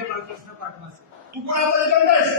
संजय बाळकृष्ण पाटणा तू कोणाचा एजंट आहेस?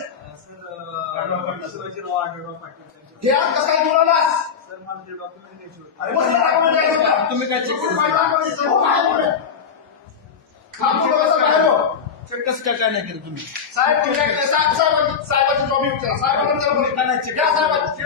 सर शिवाजीराव आढळराव पाटील हे आज कसा जुळवलास? सर मला ते डॉक्युमेंट द्यायचे होते. अरे बस डॉक्युमेंट द्यायचं का? तुम्ही काय चेक केलं? चेक कसं काय नाही केलं तुम्ही? साहेबांची जॉब विचारा. साहेबांना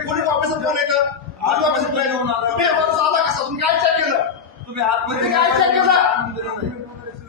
पोलीस ऑफिसर कोण येतं? पोलीस ऑफिसर कोण येतं? तुम्ही आला कसा? तुम्ही काय चेक केलं? तुम्ही आतमध्ये तुम्ही काय चेक केलं?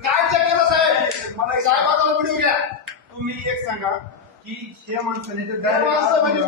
काय चेक केलं साहेब? मला साहेबांचा व्हिडिओ घ्या. तुम्ही एक सांगा की हे माणसाने ते काय माणसं म्हणजे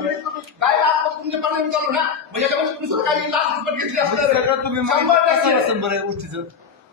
काय लाच तुमच्या पाणी विचारलो ना म्हणजे याच्यामध्ये तुम्ही सुद्धा काही लाच रुपये घेतली असणार सगळं तुम्ही 100% बरं गोष्टीचं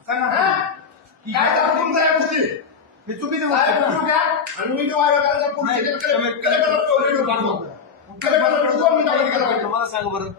सांगा हा? काय झालं तुमचं या गोष्टी? हे चुकीचं साहेब गोष्ट व्हिडिओ घ्या आणि व्हिडिओ व्हायरल करायचा पुढे व्हिडिओ पाठवा. कलेक्टर 2 मिनिटामध्ये केला पाहिजे. मला सांगा बरं.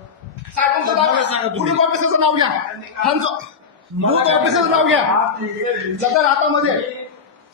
साहेब तुमचं मला सांगा नाव तुम्ही. पोलीस ऑफिसरचं नाव घ्या. बूथ ऑफिसरचं नाव घ्या. सदर हातामध्ये